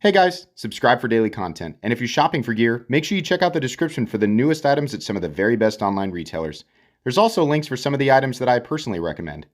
Hey guys, subscribe for daily content. And if you're shopping for gear, make sure you check out the description for the newest items at some of the very best online retailers. There's also links for some of the items that I personally recommend.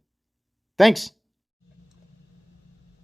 Thanks!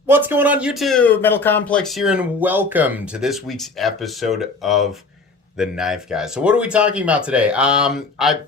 What's going on YouTube? Metal Complex here, and welcome to this week's episode of The Knife Guys. So what are we talking about today? I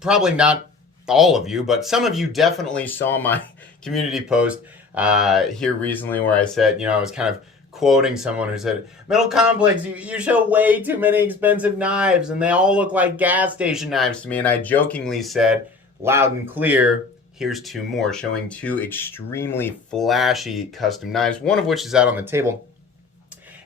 probably not all of you, but some of you definitely saw my community post here recently where I said, I was kind of quoting someone who said, Metal Complex, you show way too many expensive knives and they all look like gas station knives to me. And I jokingly said, loud and clear, here's two more, showing two extremely flashy custom knives, one of which is out on the table.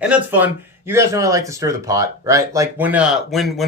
And that's fun. You guys know I like to stir the pot, right? Like when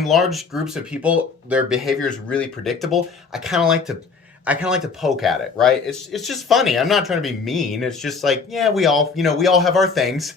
large groups of people, their behavior is really predictable, I kind of like to poke at it, right? It's just funny. I'm not trying to be mean. It's just like, yeah, we all have our things.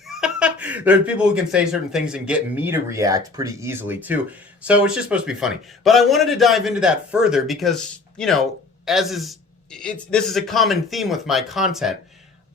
There's people who can say certain things and get me to react pretty easily too. So it's just supposed to be funny. But I wanted to dive into that further because, this is a common theme with my content.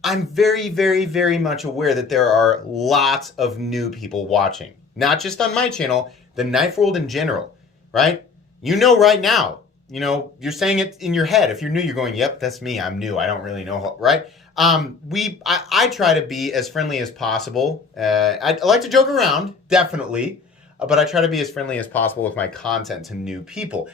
I'm very, very, very much aware that there are lots of new people watching. Not just on my channel, the knife world in general, right? Right now, you're saying it in your head. If you're new, you're going, yep, that's me. I'm new. I don't really know, right? I try to be as friendly as possible. I like to joke around, definitely, but I try to be as friendly as possible with my content to new people.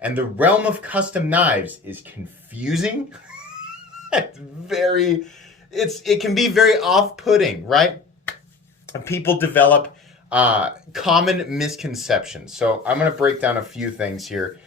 And the realm of custom knives is confusing. It can be very off-putting, right? People develop common misconceptions. So I'm going to break down a few things here.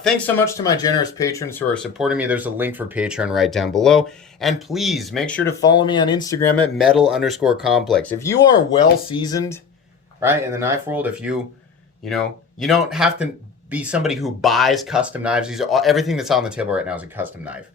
Thanks so much to my generous patrons who are supporting me. There's a link for Patreon right down below. And please make sure to follow me on Instagram at metal_complex. If you are well seasoned, right, in the knife world, if you don't have to be somebody who buys custom knives. Everything that's on the table right now is a custom knife.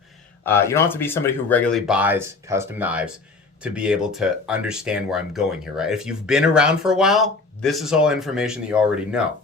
You don't have to be somebody who regularly buys custom knives to be able to understand where I'm going here, right? If you've been around for a while, this is all information that you already know.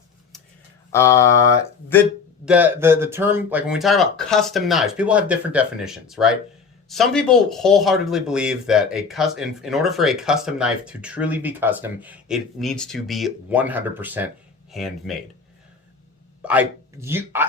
The term, like when we talk about custom knives, people have different definitions, right? Some people wholeheartedly believe that in order for a custom knife to truly be custom, it needs to be 100% handmade.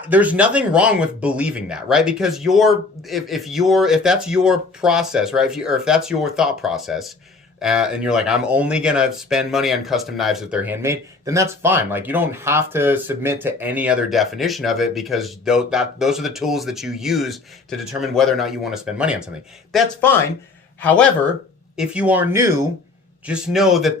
There's nothing wrong with believing that, right? Because if that's your process, right? If that's your thought process, and you're like, I'm only gonna spend money on custom knives if they're handmade, then that's fine. Like, you don't have to submit to any other definition of it because those are the tools that you use to determine whether or not you want to spend money on something. That's fine. However, if you are new, just know that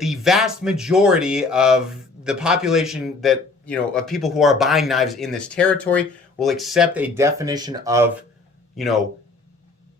the vast majority of the population of people who are buying knives in this territory will accept a definition of,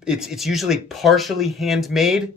it's usually partially handmade,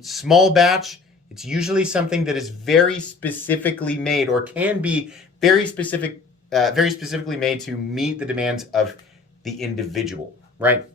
small batch. It's usually something that is very specifically made or can be very specifically made to meet the demands of the individual, right?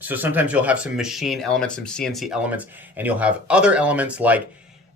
So sometimes you'll have some machine elements, some CNC elements, and you'll have other elements like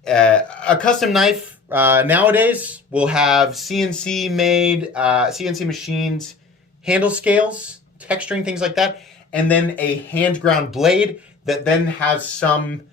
a custom knife. Nowadays, we'll have CNC made, CNC machined handle scales, texturing, things like that, and then a hand ground blade that then has some,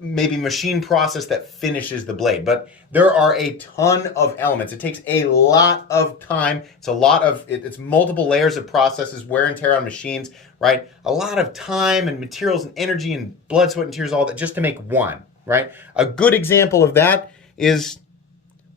maybe machine process that finishes the blade. But there are a ton of elements. It takes a lot of time. It's multiple layers of processes, wear and tear on machines, right? A lot of time and materials and energy and blood, sweat, and tears, all that just to make one, right? A good example of that is,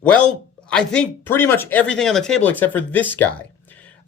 I think pretty much everything on the table except for this guy.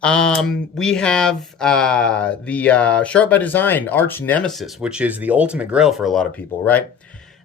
We have the Sharp by Design Arch Nemesis, which is the ultimate grail for a lot of people, right?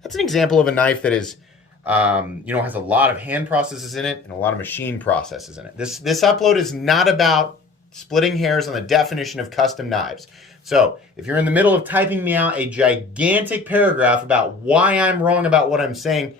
That's an example of a knife that is, has a lot of hand processes in it and a lot of machine processes in it. This upload is not about splitting hairs on the definition of custom knives. So if you're in the middle of typing me out a gigantic paragraph about why I'm wrong about what I'm saying,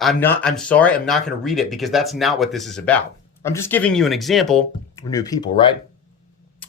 I'm sorry, I'm not going to read it because that's not what this is about. I'm just giving you an example for new people, right?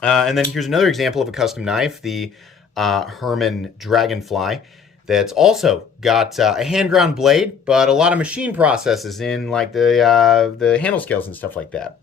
And then here's another example of a custom knife, the Herman Dragonfly, that's also got a hand ground blade, but a lot of machine processes in like the handle scales and stuff like that.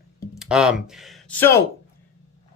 So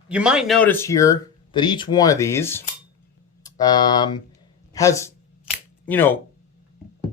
you might notice here that each one of these has,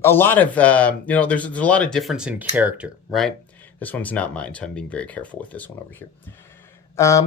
a lot of there's a lot of difference in character, right? This one's not mine, so I'm being very careful with this one over here.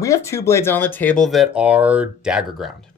We have 2 blades on the table that are dagger ground.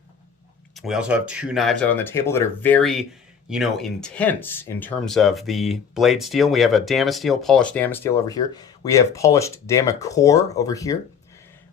We also have 2 knives out on the table that are very, intense in terms of the blade steel. We have a Damasteel, polished Damasteel over here. We have polished Damacor over here.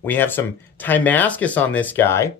We have some Timascus on this guy.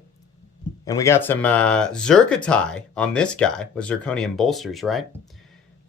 And we got some Zircotai on this guy with zirconium bolsters, right?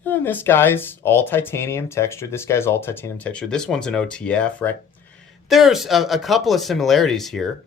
And this guy's all titanium texture. This guy's all titanium texture. This one's an OTF, right? There's a couple of similarities here,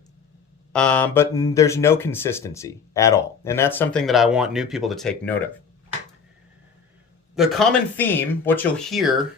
but there's no consistency at all. And that's something that I want new people to take note of. The common theme, what you'll hear,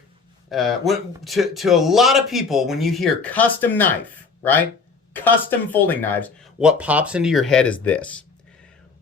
to a lot of people, when you hear custom knife, right? Custom folding knives, what pops into your head is this.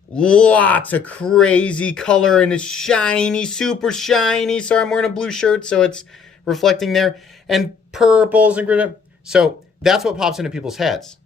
Lots of crazy color and it's shiny, super shiny. Sorry, I'm wearing a blue shirt, so it's reflecting there. And purples and green. So that's what pops into people's heads.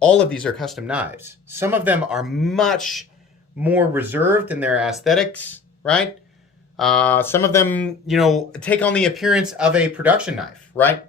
All of these are custom knives. Some of them are much more reserved in their aesthetics, right? Some of them, take on the appearance of a production knife, right?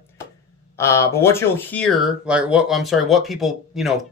But what you'll hear, what people,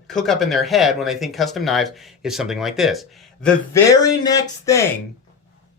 cook up in their head when they think custom knives is something like this. The very next thing,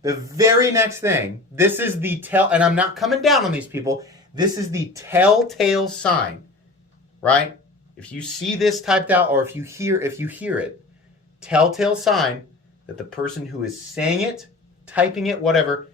this is the and I'm not coming down on these people, this is the telltale sign, right? If you see this typed out or if you hear it, telltale sign that the person who is saying it, typing it, whatever,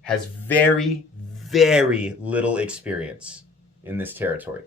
has very, very little experience in this territory.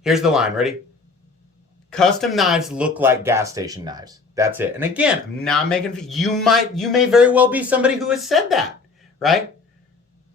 Here's the line, ready? Custom knives look like gas station knives. That's it. And again, I'm not making, you may very well be somebody who has said that, right?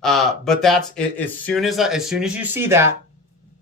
But that's it, as soon as you see that,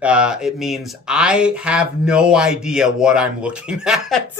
it means I have no idea what I'm looking at.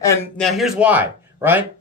And now here's why, right?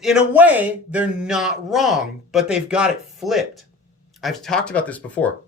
In a way, they're not wrong, but they've got it flipped. I've talked about this before.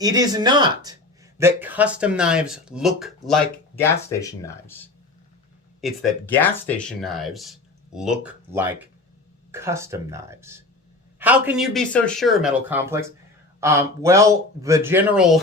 It is not that custom knives look like gas station knives. It's that gas station knives look like custom knives. How can you be so sure, Metal Complex? Well, the general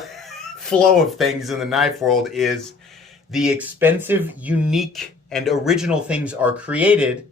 flow of things in the knife world is the expensive, unique, and original things are created,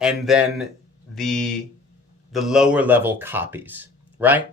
and then the lower level copies, right?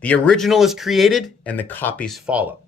The original is created and the copies follow.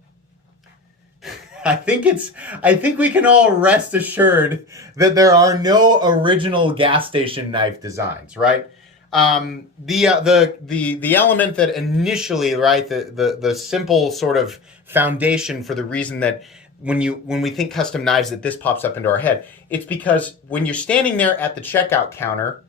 I think we can all rest assured that there are no original gas station knife designs, right? The element that initially, right, the simple sort of foundation for the reason that when we think custom knives that this pops up into our head, it's because when you're standing there at the checkout counter,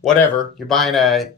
whatever, you're buying a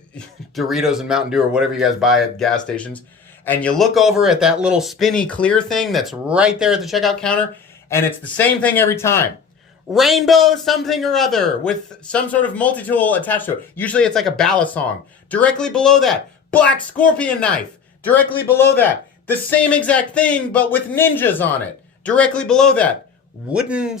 Doritos and Mountain Dew or whatever you guys buy at gas stations, and you look over at that little spinny clear thing that's right there at the checkout counter, and it's the same thing every time. Rainbow something or other with some sort of multi-tool attached to it. Usually it's like a ballast song. Directly below that, Black Scorpion knife. Directly below that, the same exact thing but with ninjas on it. Directly below that, wooden,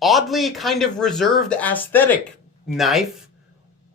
oddly kind of reserved aesthetic knife,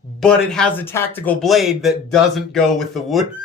but it has a tactical blade that doesn't go with the wood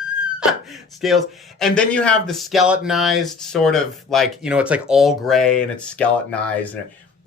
scales. And then you have the skeletonized sort of like, it's like all gray and it's skeletonized.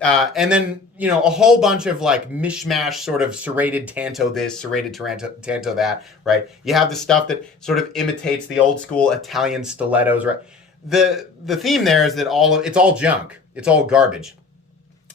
And then, a whole bunch of like mishmash sort of serrated tanto this, serrated tanto that, right? You have the stuff that sort of imitates the old school Italian stilettos, right? The theme there is that it's all junk. It's all garbage.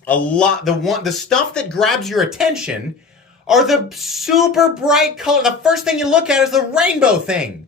The stuff that grabs your attention are the super bright color. The first thing you look at is the rainbow thing.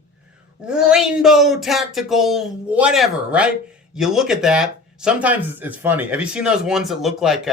Rainbow tactical whatever, right? You look at that. Sometimes it's funny. Have you seen those ones that look like,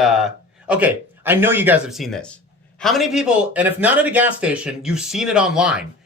okay, I know you guys have seen this. How many people, and if not at a gas station, you've seen it online.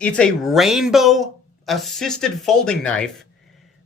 It's a rainbow assisted folding knife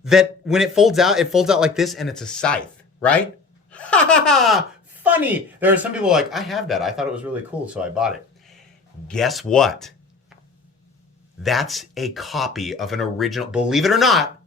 that when it folds out like this and it's a scythe, right? Ha ha ha! Funny. There are some people like, I have that. I thought it was really cool, so I bought it. Guess what? That's a copy of an original. Believe it or not,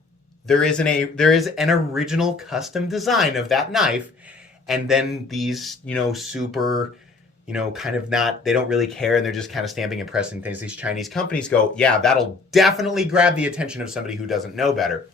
there is an original custom design of that knife, and then these, super kind of not, they don't really care and they're just kind of stamping and pressing things. These Chinese companies go, yeah, that'll definitely grab the attention of somebody who doesn't know better.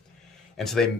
And so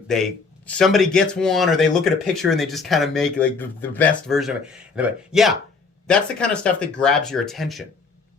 somebody gets one, or they look at a picture and they just kind of make like the best version of it. And they're like, yeah, that's the kind of stuff that grabs your attention.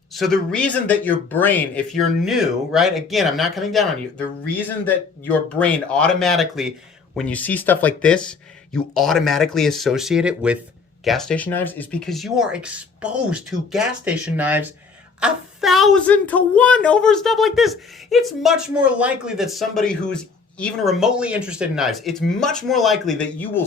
So the reason that your brain, if you're new, right? Again, I'm not coming down on you. The reason that your brain automatically, when you see stuff like this, you automatically associate it with gas station knives is because you are exposed to gas station knives 1,000 to 1 over stuff like this. It's much more likely that somebody who's even remotely interested in knives, it's much more likely that you will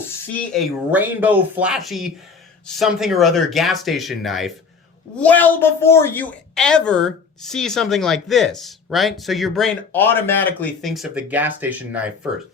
see a rainbow flashy something or other gas station knife well before you ever see something like this, right? So your brain automatically thinks of the gas station knife first.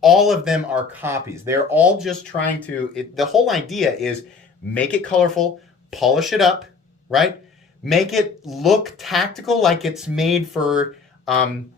All of them are copies. They're all just trying to, the whole idea is make it colorful, polish it up, right? Make it look tactical, like it's made for the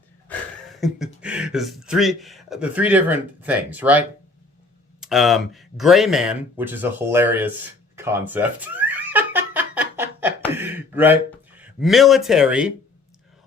three different things, right? Gray man, which is a hilarious concept, right? Military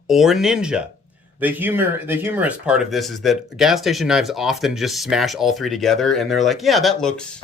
or ninja. The humorous part of this is that gas station knives often just smash all three together, and they're like, yeah, that looks,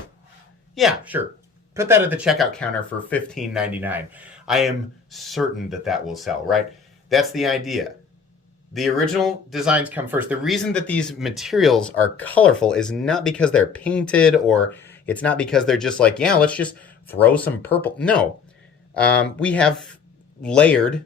yeah, sure. Put that at the checkout counter for $15.99. I am certain that will sell, right? That's the idea. The original designs come first. The reason that these materials are colorful is not because they're painted, or it's not because they're just like, yeah, let's just throw some purple. No. We have layered,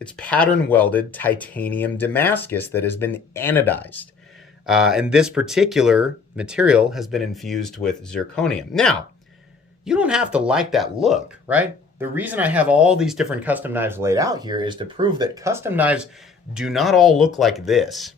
it's pattern welded titanium Damascus that has been anodized. And this particular material has been infused with zirconium. Now, you don't have to like that look, right? The reason I have all these different custom knives laid out here is to prove that custom knives do not all look like this.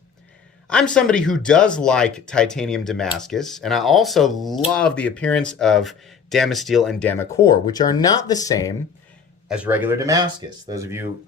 I'm somebody who does like titanium Damascus, and I also love the appearance of Damasteel and Damacor, which are not the same as regular Damascus. Those of you,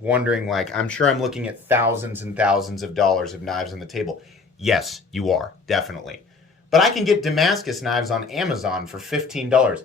wondering, like, I'm sure I'm looking at thousands and thousands of dollars of knives on the table. Yes, you are, definitely. But I can get Damascus knives on Amazon for $15.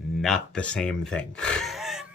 Not the same thing.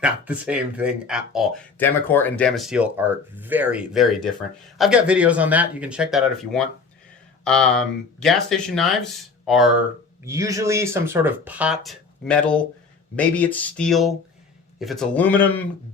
Not the same thing at all. Damacor and Damasteel are very, very different. I've got videos on that. You can check that out if you want. Gas station knives are usually some sort of pot metal. Maybe it's steel. If it's aluminum,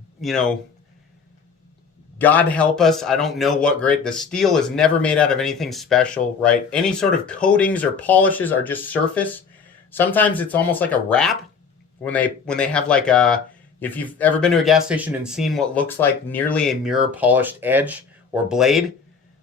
God help us. I don't know what grade. The steel is never made out of anything special, right? Any sort of coatings or polishes are just surface. Sometimes it's almost like a wrap when they have like a, if you've ever been to a gas station and seen what looks like nearly a mirror polished edge or blade,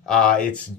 it's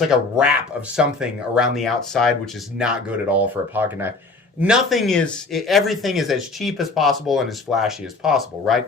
like a wrap of something around the outside, which is not good at all for a pocket knife. Everything is as cheap as possible and as flashy as possible, right?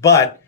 But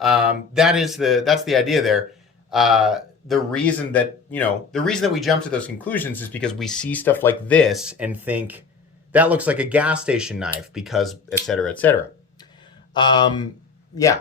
that's the idea there. The reason that we jump to those conclusions is because we see stuff like this and think that looks like a gas station knife because et cetera, et cetera.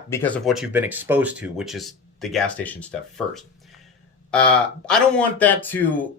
Because of what you've been exposed to, which is the gas station stuff first. I don't want that to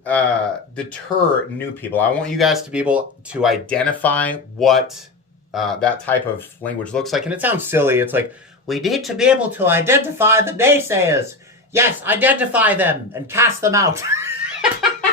deter new people. I want you guys to be able to identify what that type of language looks like. And it sounds silly. It's like, we need to be able to identify the naysayers. Yes, identify them and cast them out.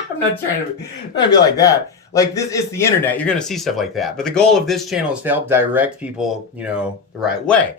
I'm not trying to be like that. Like, this is the internet. You're going to see stuff like that. But the goal of this channel is to help direct people, the right way.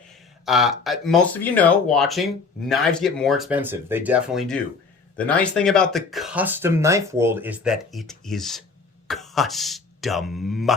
Most of you know, watching, knives get more expensive. They definitely do. The nice thing about the custom knife world is that it is custom,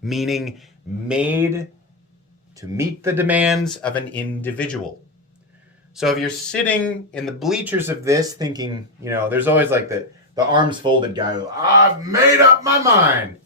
meaning made to meet the demands of an individual. So if you're sitting in the bleachers of this thinking, there's always like the arms folded guy who, I've made up my mind.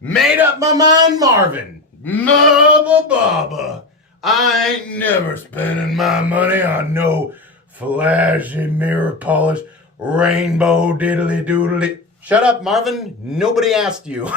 Made up my mind, Marvin. Mubba bubba. I ain't never spending my money on no flashy mirror polish rainbow diddly doodly. Shut up, Marvin. Nobody asked you.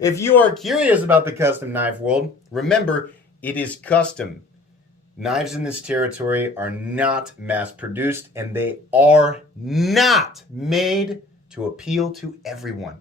If you are curious about the custom knife world, remember, it is custom. Knives in this territory are not mass-produced, and they are not made to appeal to everyone.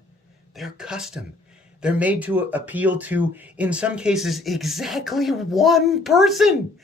They're custom. They're made to appeal to, in some cases, exactly one person.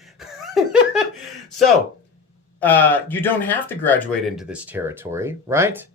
So, you don't have to graduate into this territory, right?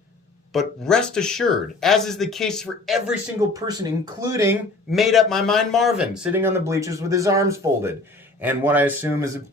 But rest assured, as is the case for every single person, including Made Up My Mind Marvin, sitting on the bleachers with his arms folded, and what I assume is a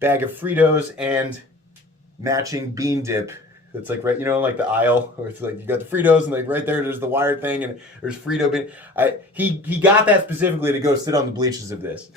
bag of Fritos and matching bean dip. It's like, right, like the aisle, where it's like you got the Fritos, and like right there's the wired thing, and there's Frito bean. He got that specifically to go sit on the bleachers of this.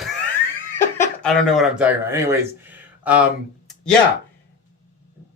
I don't know what I'm talking about. Anyways,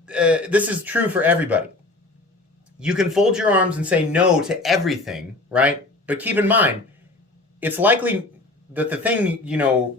this is true for everybody. You can fold your arms and say no to everything, right? But keep in mind, it's likely that the thing,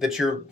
that you're,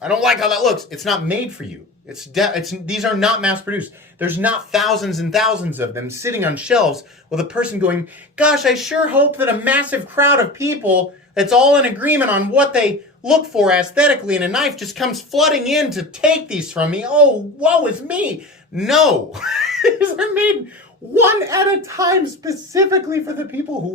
I don't like how that looks. It's not made for you. These are not mass produced. There's not thousands and thousands of them sitting on shelves with a person going, gosh, I sure hope that a massive crowd of people that's all in agreement on what they look for aesthetically in a knife just comes flooding in to take these from me. Oh, woe is me. No. These are made one at a time specifically for the people who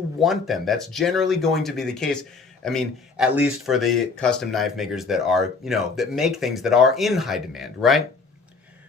want them. That's generally going to be the case. I mean, at least for the custom knife makers that are, that make things that are in high demand, right?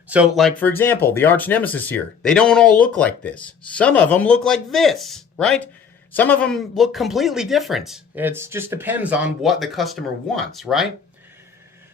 So, like, for example, the arch nemesis here, they don't all look like this. Some of them look like this, right? Some of them look completely different. It just depends on what the customer wants, right?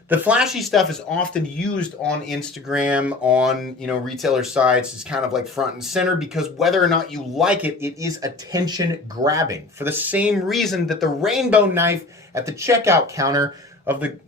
The flashy stuff is often used on Instagram, on, retailer sites. It's kind of like front and center because whether or not you like it, it is attention grabbing. For the same reason that the rainbow knife at the checkout counter of the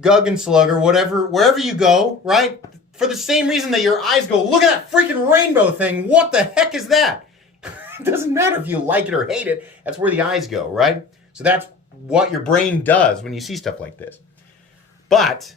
Guggenslug or whatever, wherever you go, right? For the same reason that your eyes go, look at that freaking rainbow thing. What the heck is that? It doesn't matter if you like it or hate it. That's where the eyes go, right? So that's what your brain does when you see stuff like this. But,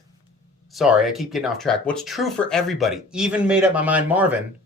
sorry, I keep getting off track. What's true for everybody, even Made Up My Mind Marvin,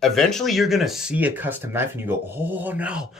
eventually you're going to see a custom knife and you go, oh, no,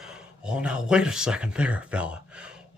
wait a second there, fella.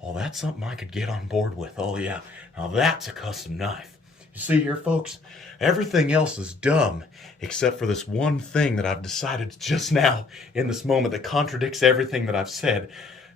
Oh, that's something I could get on board with. Oh, yeah, now that's a custom knife. You see here, folks, everything else is dumb except for this one thing that I've decided just now in this moment that contradicts everything that I've said.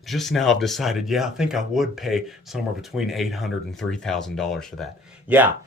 Just now I've decided, I think I would pay somewhere between $800 and $3,000 for that. Yeah,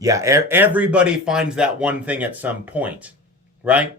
everybody finds that one thing at some point, right?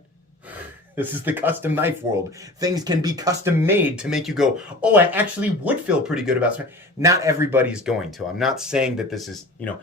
This is the custom knife world. Things can be custom made to make you go, oh, I actually would feel pretty good about something. Not everybody's going to. I'm not saying that this is, I'm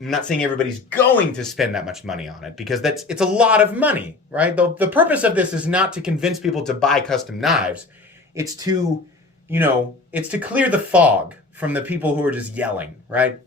not saying everybody's going to spend that much money on it because it's a lot of money, right? The purpose of this is not to convince people to buy custom knives. It's to, it's to clear the fog from the people who are just yelling, right?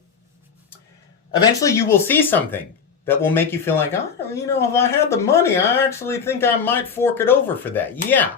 Eventually you will see something that will make you feel like, oh, if I had the money, I actually think I might fork it over for that. Yeah,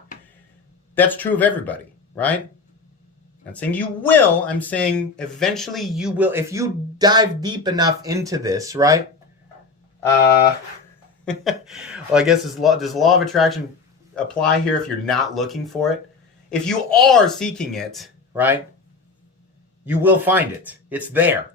that's true of everybody, right? I'm not saying you will. I'm saying eventually you will. If you dive deep enough into this, right? Well, I guess does law of attraction apply here if you're not looking for it? If you are seeking it, right, you will find it. It's there.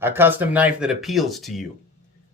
A custom knife that appeals to you,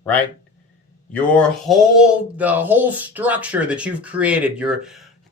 right? The whole structure that you've created, your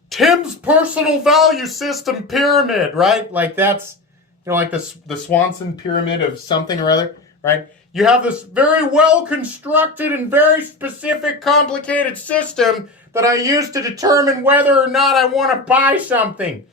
Tim's personal value system pyramid, right? Like that's, like the Swanson pyramid of something or other, right? You have this very well constructed and very specific complicated system that I use to determine whether or not I want to buy something.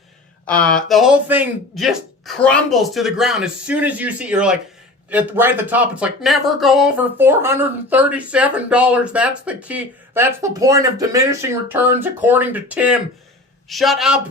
The whole thing just crumbles to the ground as soon as you see. You're like, right at the top, it's like, never go over $437. That's the key. That's the point of diminishing returns according to Tim. Shut up.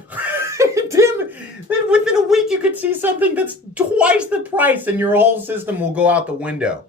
Tim, within a week you could see something that's twice the price and your whole system will go out the window.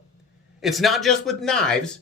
It's not just with knives.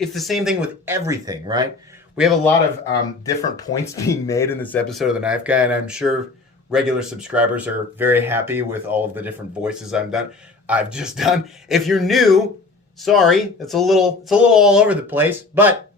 It's the same thing with everything, right? We have a lot of different points being made in this episode of The Knife Guy, and I'm sure regular subscribers are very happy with all of the different voices I've just done. If you're new, sorry, it's a little all over the place, but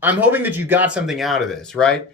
I'm hoping that you got something out of this, right?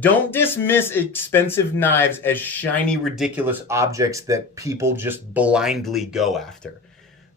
Don't dismiss expensive knives as shiny, ridiculous objects that people just blindly go after.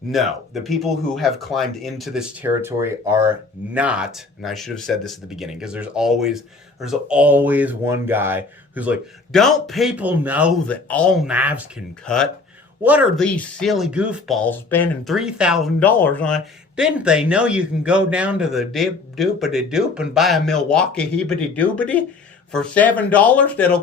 No, the people who have climbed into this territory are not, and I should have said this at the beginning, because there's always there's always one guy who's like, don't people know that all knives can cut? What are these silly goofballs spending $3,000 on? Didn't they know you can go down to the doopity-doop and buy a Milwaukee heebity-doobity for $7 that'll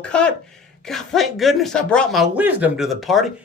cut? God, thank goodness I brought my wisdom to the party.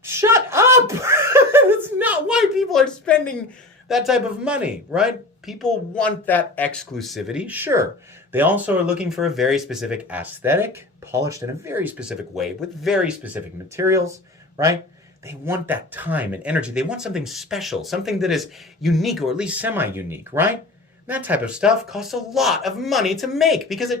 Shut up! That's not why people are spending that type of money, right? People want that exclusivity, sure. They also are looking for a very specific aesthetic, polished in a very specific way with very specific materials, right? They want that time and energy. They want something special, something that is unique or at least semi-unique, right? That type of stuff costs a lot of money to make because it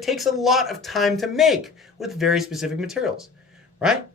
takes a lot of time to make with very specific materials, right?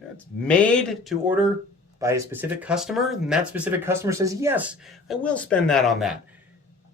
It's made to order by a specific customer, and that specific customer says, yes, I will spend that on that.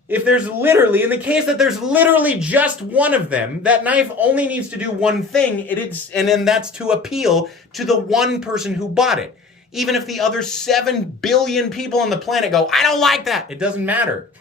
If there's literally, in the case that there's literally just one of them, that knife only needs to do one thing, and then that's to appeal to the one person who bought it. Even if the other 7 billion people on the planet go, I don't like that, it doesn't matter.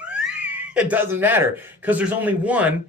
It doesn't matter, because there's only one,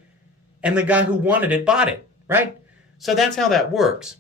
and the guy who wanted it bought it, right? So that's how that works.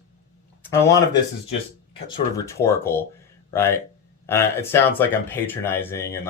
A lot of this is just sort of rhetorical, right? It sounds like I'm patronizing and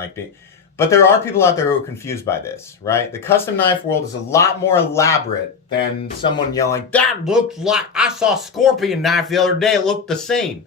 but there are people out there who are confused by this, right? The custom knife world is a lot more elaborate than someone yelling, that looks like, I saw a scorpion knife the other day, it looked the same.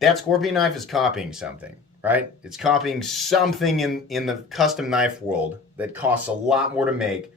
That scorpion knife is copying something, right? It's copying something in the custom knife world that costs a lot more to make,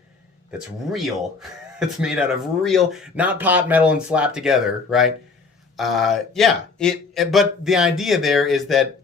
that's real, it's made out of real, not pot metal and slapped together, right? But the idea there is that,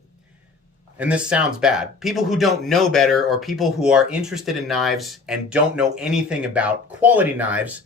and this sounds bad, people who don't know better or people who are interested in knives and don't know anything about quality knives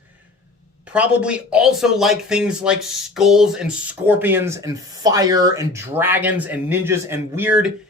probably also like things like skulls and scorpions and fire and dragons and ninjas and weird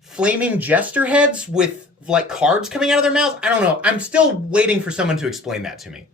flaming jester heads with like cards coming out of their mouths. I don't know. I'm still waiting for someone to explain that to me.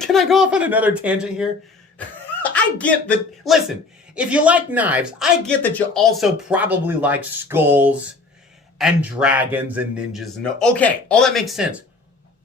Can I go off on another tangent here? I get that, listen, if you like knives, I get that you also probably like skulls and dragons and ninjas. Okay, all that makes sense.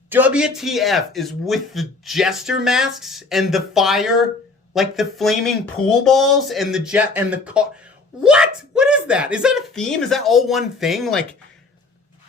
WTF is with the jester masks and the fire, like the flaming pool balls and the jet and the car. What? What is that? Is that a theme? Is that all one thing? Like,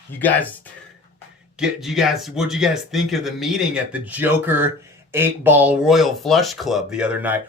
what'd you guys think of the meeting at the Joker 8-Ball Royal Flush Club the other night?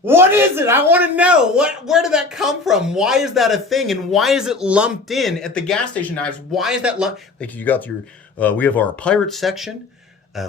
What is it? I want to know. Where did that come from? Why is that a thing? And why is it lumped in at the gas station knives? Why is that like you got your, we have our pirate section.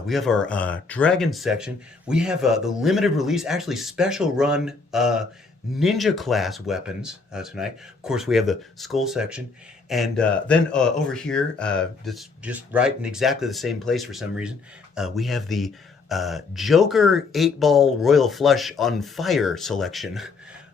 We have our dragon section. We have the limited release, actually special run ninja class weapons tonight. Of course, we have the skull section. And then over here, that's just right in exactly the same place for some reason, we have the Joker 8-Ball Royal Flush on Fire selection. I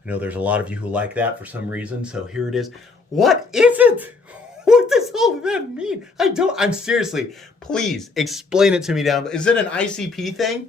know there's a lot of you who like that for some reason, so here it is. What is it? What does all that mean? I'm seriously, please explain it to me down. Is it an ICP thing?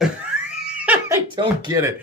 I don't get it.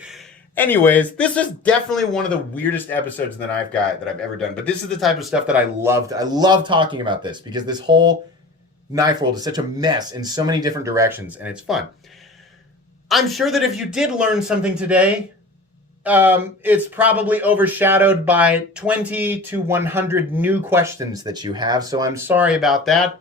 Anyways, this is definitely one of the weirdest episodes that I've ever done, but this is the type of stuff that I loved. I love talking about this because this whole knife world is such a mess in so many different directions, and it's fun. I'm sure that if you did learn something today, it's probably overshadowed by 20 to 100 new questions that you have, so I'm sorry about that.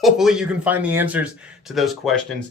Hopefully you can find the answers to those questions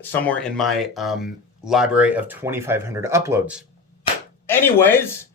somewhere in my library of 2,500 uploads. Anyways,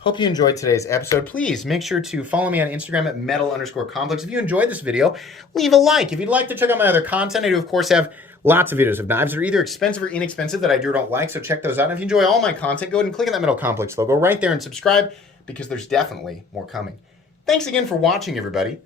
hope you enjoyed today's episode. Please make sure to follow me on Instagram at metal_complex. If you enjoyed this video, leave a like. If you'd like to check out my other content, I do, of course, have lots of videos of knives that are either expensive or inexpensive that I do or don't like, so check those out. And if you enjoy all my content, go ahead and click on that Metal Complex logo right there and subscribe because there's definitely more coming. Thanks again for watching, everybody,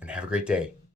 and have a great day.